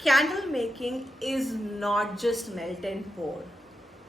Candle making is not just melt and pour.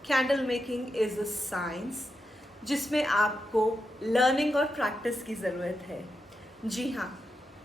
Candle making is a science जिसमें आपको learning और practice की ज़रूरत है। जी हाँ,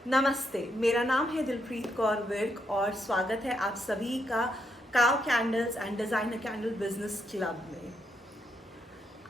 नमस्ते, मेरा नाम है दिलप्रीत कौर विर्क और स्वागत है आप सभी का काव candles and designer candle business club में।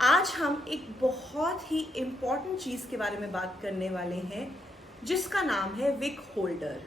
आज हम एक बहुत ही इम्पॉर्टेंट चीज़ के बारे में बात करने वाले हैं जिसका नाम है विक होल्डर।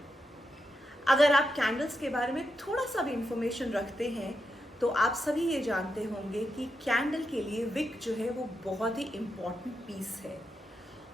अगर आप कैंडल्स के बारे में थोड़ा सा भी इंफॉर्मेशन रखते हैं तो आप सभी ये जानते होंगे कि कैंडल के लिए विक जो है वो बहुत ही इम्पॉर्टेंट पीस है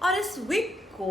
और इस विक को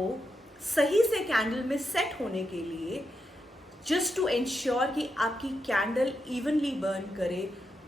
सही से कैंडल में सेट होने के लिए जस्ट टू इंश्योर कि आपकी कैंडल इवनली बर्न करे,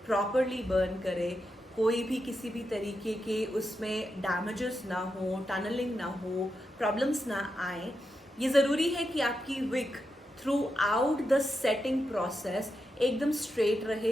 प्रॉपरली बर्न करे, कोई भी किसी भी तरीके के उसमें डैमेजेस ना हो, टनलिंग ना हो, प्रॉब्लम्स ना आए, ये ज़रूरी है कि आपकी wick throughout the setting process एकदम स्ट्रेट रहे,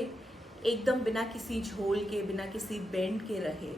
एकदम बिना किसी झोल के, बिना किसी बेंड के रहे।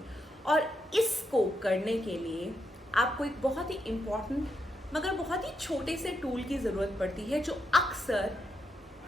और इसको करने के लिए आपको एक बहुत ही इम्पॉर्टेंट मगर बहुत ही छोटे से टूल की ज़रूरत पड़ती है जो अक्सर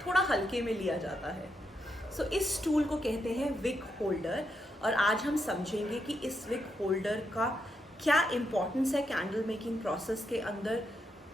थोड़ा हल्के में लिया जाता है। सो इस टूल को कहते हैं विक होल्डर और आज हम समझेंगे कि इस विक होल्डर का क्या इम्पोर्टेंस है कैंडल मेकिंग प्रोसेस के अंदर,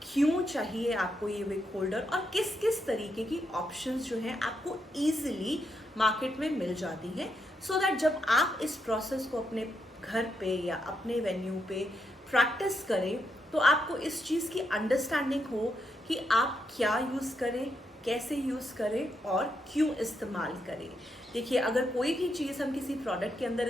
क्यों चाहिए आपको ये विक होल्डर और किस किस तरीके की ऑप्शंस जो हैं आपको ईजिली मार्केट में मिल जाती हैं सो दैट जब आप इस प्रोसेस को अपने घर पे या अपने वेन्यू पे प्रैक्टिस करें तो आपको इस चीज़ की अंडरस्टैंडिंग हो कि आप क्या यूज़ करें, कैसे यूज़ करें और क्यों इस्तेमाल करें। देखिए, अगर कोई भी चीज़ हम किसी प्रोडक्ट के अंदर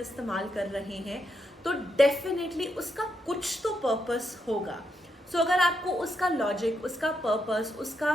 इस्तेमाल कर रहे हैं तो डेफिनेटली उसका कुछ तो पर्पस होगा। सो अगर आपको उसका लॉजिक, उसका पर्पस, उसका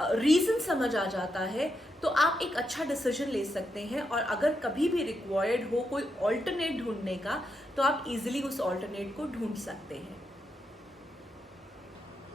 रीज़न समझ आ जाता है तो आप एक अच्छा डिसीजन ले सकते हैं और अगर कभी भी रिक्वायर्ड हो कोई ऑल्टरनेट ढूंढने का तो आप इजीली उस ऑल्टरनेट को ढूंढ सकते हैं।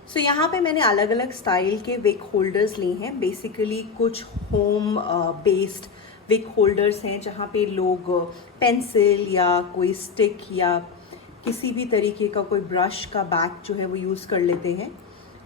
सो यहाँ पे मैंने अलग अलग स्टाइल के विक होल्डर्स लिए हैं। बेसिकली कुछ होम बेस्ड विक होल्डर्स हैं जहाँ पे लोग पेंसिल या कोई स्टिक या किसी भी तरीके का कोई ब्रश का बैक जो है वो यूज़ कर लेते हैं।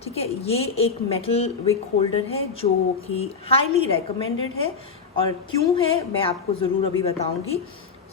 ठीक है, ये एक मेटल विक होल्डर है जो कि हाईली रेकमेंडेड है और क्यों है मैं आपको ज़रूर अभी बताऊंगी।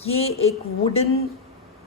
ये एक wooden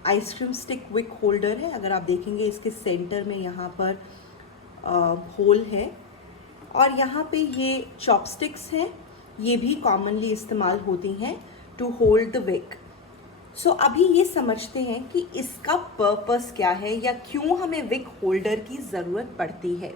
ice cream stick wick holder है। अगर आप देखेंगे इसके सेंटर में यहाँ पर होल है और यहाँ पे ये चॉपस्टिक्स हैं, ये भी कॉमनली इस्तेमाल होती हैं टू होल्ड द विक। सो अभी ये समझते हैं कि इसका पर्पस क्या है या क्यों हमें विक होल्डर की ज़रूरत पड़ती है।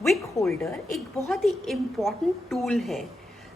विक होल्डर एक बहुत ही इम्पॉर्टेंट टूल है।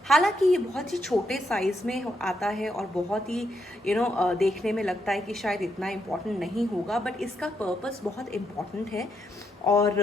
हालांकि ये बहुत ही छोटे साइज़ में आता है और बहुत ही देखने में लगता है कि शायद इतना इम्पॉर्टेंट नहीं होगा, बट इसका पर्पस बहुत इम्पॉर्टेंट है और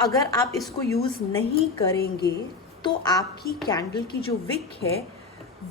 अगर आप इसको यूज़ नहीं करेंगे तो आपकी कैंडल की जो विक है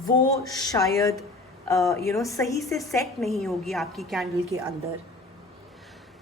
वो शायद सही से सेट नहीं होगी आपकी कैंडल के अंदर।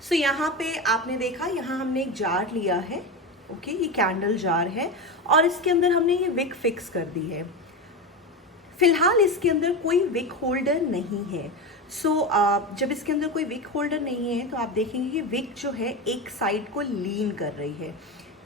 सो यहाँ पे आपने देखा, यहाँ हमने एक जार लिया है। ओके, ये कैंडल जार है और इसके अंदर हमने ये विक फिक्स कर दी है। फिलहाल इसके अंदर कोई विक होल्डर नहीं है। सो जब इसके अंदर कोई विक होल्डर नहीं है तो आप देखेंगे कि विक जो है एक साइड को लीन कर रही है।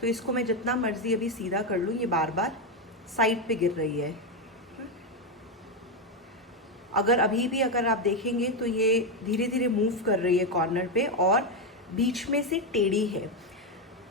तो इसको मैं जितना मर्जी अभी सीधा कर लूँ, ये बार बार साइड पे गिर रही है। अगर अभी भी अगर आप देखेंगे तो ये धीरे धीरे मूव कर रही है कॉर्नर पे और बीच में से टेढ़ी है।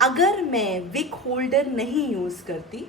अगर मैं विक होल्डर नहीं यूज़ करती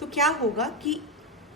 तो क्या होगा कि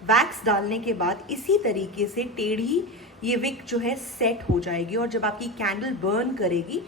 वैक्स डालने के बाद इसी तरीके से टेढ़ी ये विक जो है सेट हो जाएगी और जब आपकी कैंडल बर्न करेगी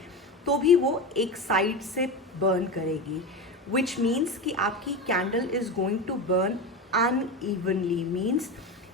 तो भी वो एक साइड से बर्न करेगी, विच मीन्स कि आपकी candle is going to burn unevenly. Means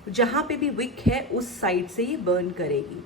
जहाँ पे भी विक है उस साइड से ये बर्न करेगी।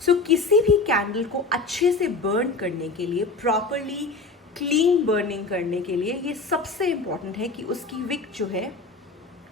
सो किसी भी कैंडल को अच्छे से बर्न करने के लिए, प्रॉपरली क्लीन बर्निंग करने के लिए ये सबसे इम्पॉर्टेंट है कि उसकी विक जो है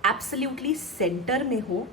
एब्सोल्युटली सेंटर में हो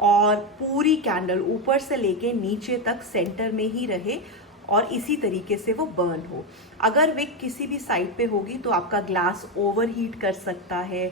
और पूरी कैंडल ऊपर से लेके नीचे तक सेंटर में ही रहे और इसी तरीके से वो बर्न हो। अगर विक किसी भी साइड पे होगी तो आपका ग्लास ओवरहीट कर सकता है,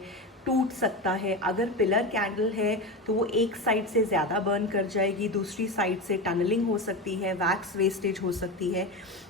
टूट सकता है। अगर पिलर कैंडल है तो वो एक साइड से ज़्यादा बर्न कर जाएगी, दूसरी साइड से टनलिंग हो सकती है, वैक्स वेस्टेज हो सकती है।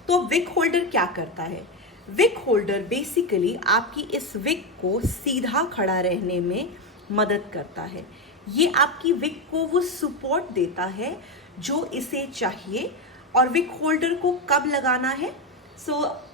तो विक होल्डर क्या करता है? विक होल्डर बेसिकली आपकी इस विक को सीधा खड़ा रहने में मदद करता है। ये आपकी विक को वो सपोर्ट देता है जो इसे चाहिए। और विक होल्डर को कब लगाना है?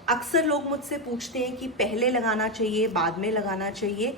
अक्सर लोग मुझसे पूछते हैं कि पहले लगाना चाहिए, बाद में लगाना चाहिए।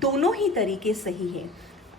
दोनों ही तरीके सही हैं।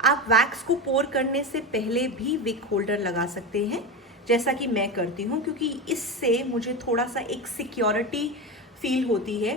आप वैक्स को पोर करने से पहले भी विक होल्डर लगा सकते हैं, जैसा कि मैं करती हूँ, क्योंकि इससे मुझे थोड़ा सा एक सिक्योरिटी फील होती है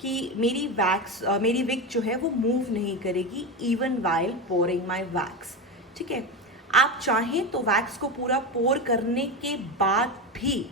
कि मेरी विक जो है वो मूव नहीं करेगी even while pouring my wax. ठीक है, आप चाहें तो वैक्स को पूरा पोर करने के बाद भी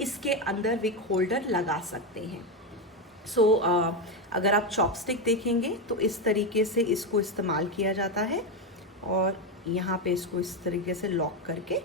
इसके अंदर विक होल्डर लगा सकते हैं। अगर आप चॉपस्टिक देखेंगे तो इस तरीके से इसको इस्तेमाल किया जाता है और यहाँ पे इसको इस तरीके से लॉक करके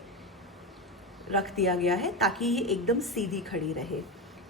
रख दिया गया है ताकि ये एकदम सीधी खड़ी रहे।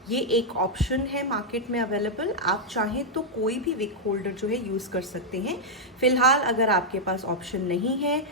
ये एक ऑप्शन है मार्केट में अवेलेबल। आप चाहें तो कोई भी विक होल्डर जो है यूज़ कर सकते हैं। फ़िलहाल अगर आपके पास ऑप्शन नहीं है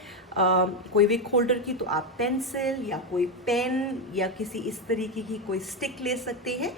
कोई विक होल्डर की, तो आप पेंसिल या कोई पेन या किसी इस तरीके की कोई स्टिक ले सकते हैं।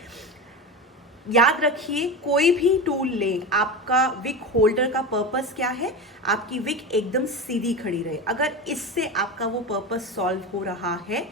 याद रखिए, कोई भी टूल लें, आपका विक होल्डर का पर्पस क्या है? आपकी विक एकदम सीधी खड़ी रहे। अगर इससे आपका वो पर्पस सॉल्व हो रहा है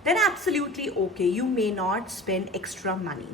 then absolutely okay, you may not spend extra money.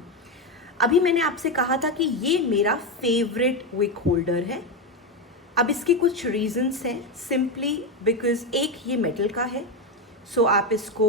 अभी मैंने आपसे कहा था कि ये मेरा फेवरेट विक होल्डर है। अब इसके कुछ रीजंस हैं। सिंपली बिकॉज एक ये मेटल का है, सो आप इसको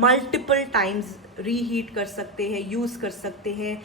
मल्टीपल टाइम्स रीहीट कर सकते हैं, यूज़ कर सकते हैं,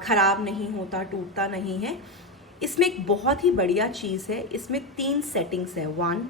ख़राब नहीं होता, टूटता नहीं है। इसमें एक बहुत ही बढ़िया चीज़ है, इसमें 3 सेटिंग्स है, 1,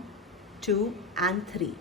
2 and 3।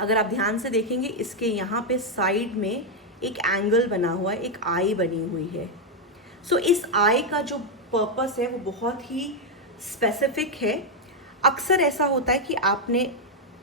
अगर आप ध्यान से देखेंगे इसके यहाँ पे साइड में एक एंगल बना हुआ है, एक आई बनी हुई है। इस आई का जो पर्पस है वो बहुत ही स्पेसिफिक है। अक्सर ऐसा होता है कि आपने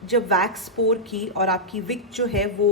जब वैक्स पोर की और आपकी विक जो है वो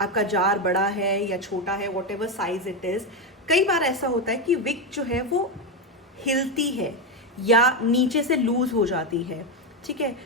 आपका जार बड़ा है या छोटा है, what ever size it is, कई बार ऐसा होता है कि विक जो है वो हिलती है या नीचे से लूज हो जाती है। ठीक है,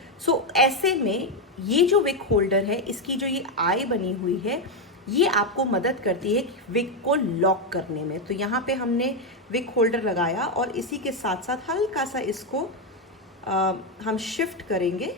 ऐसे में ये जो विक होल्डर है, इसकी जो ये आई बनी हुई है, ये आपको मदद करती है विक को लॉक करने में। तो यहाँ पे हमने विक होल्डर लगाया और इसी के साथ साथ हल्का सा इसको हम शिफ्ट करेंगे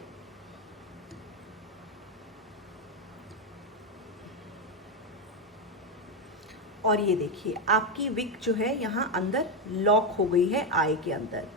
और ये देखिए आपकी विक जो है यहाँ अंदर लॉक हो गई है आई के अंदर।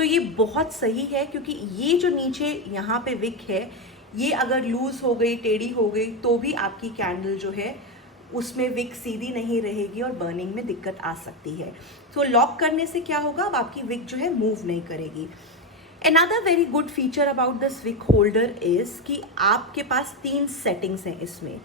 ये बहुत सही है, क्योंकि ये जो नीचे यहाँ पे विक है, ये अगर लूज हो गई, टेढ़ी हो गई, तो भी आपकी कैंडल जो है उसमें विक सीधी नहीं रहेगी और बर्निंग में दिक्कत आ सकती है। लॉक करने से क्या होगा, अब आपकी विक जो है मूव नहीं करेगी। Another very good feature about this wick holder is कि आपके पास 3 सेटिंग्स हैं इसमें।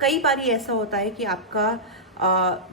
कई बार ऐसा होता है कि आपका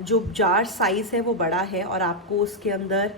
जो जार साइज़ है वो बड़ा है और आपको उसके अंदर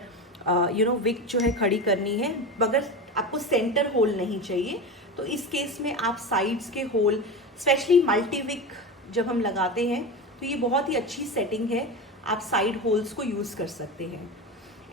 विक जो है खड़ी करनी है, मगर आपको सेंटर होल नहीं चाहिए। तो इस केस में आप साइड्स के होल, स्पेशली मल्टी विक जब हम लगाते हैं, तो ये बहुत ही अच्छी सेटिंग है, आप साइड होल्स को यूज़ कर सकते हैं।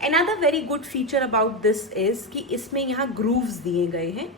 Another very good feature about this is कि इसमें यहाँ ग्रूव्स दिए गए हैं,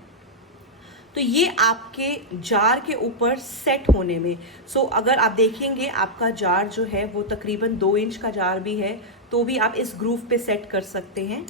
तो ये आपके जार के ऊपर सेट होने में, अगर आप देखेंगे आपका जार जो है वो तकरीबन 2 इंच का जार भी है, तो भी आप इस ग्रूव पे सेट कर सकते हैं।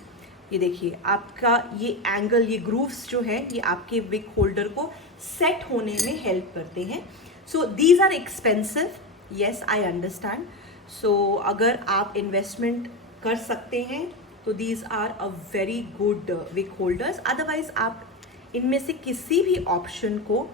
ये देखिए आपका ये एंगल, ये ग्रूव्स जो है ये आपके विक होल्डर को सेट होने में हेल्प करते हैं। These are expensive, yes I understand. अगर आप इन्वेस्टमेंट कर सकते हैं तो these are a very good wick holders. Otherwise आप इनमें से किसी भी ऑप्शन को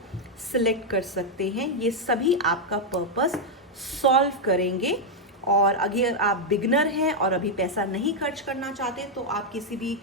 सिलेक्ट कर सकते हैं, ये सभी आपका पर्पस सॉल्व करेंगे। और अगर आप बिगनर हैं और अभी पैसा नहीं खर्च करना चाहते, तो आप किसी भी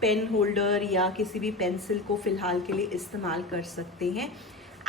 पेन होल्डर या किसी भी पेंसिल को फ़िलहाल के लिए इस्तेमाल कर सकते हैं,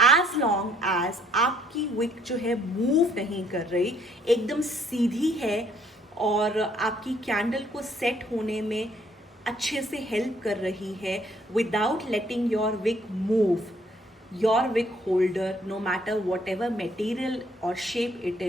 एज लॉन्ग एज आपकी विक जो है मूव नहीं कर रही, एकदम सीधी है और आपकी कैंडल को सेट होने में अच्छे से हेल्प कर रही है, without letting your wick move. Your wick holder, no matter whatever material or shape it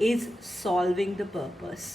is solving the purpose.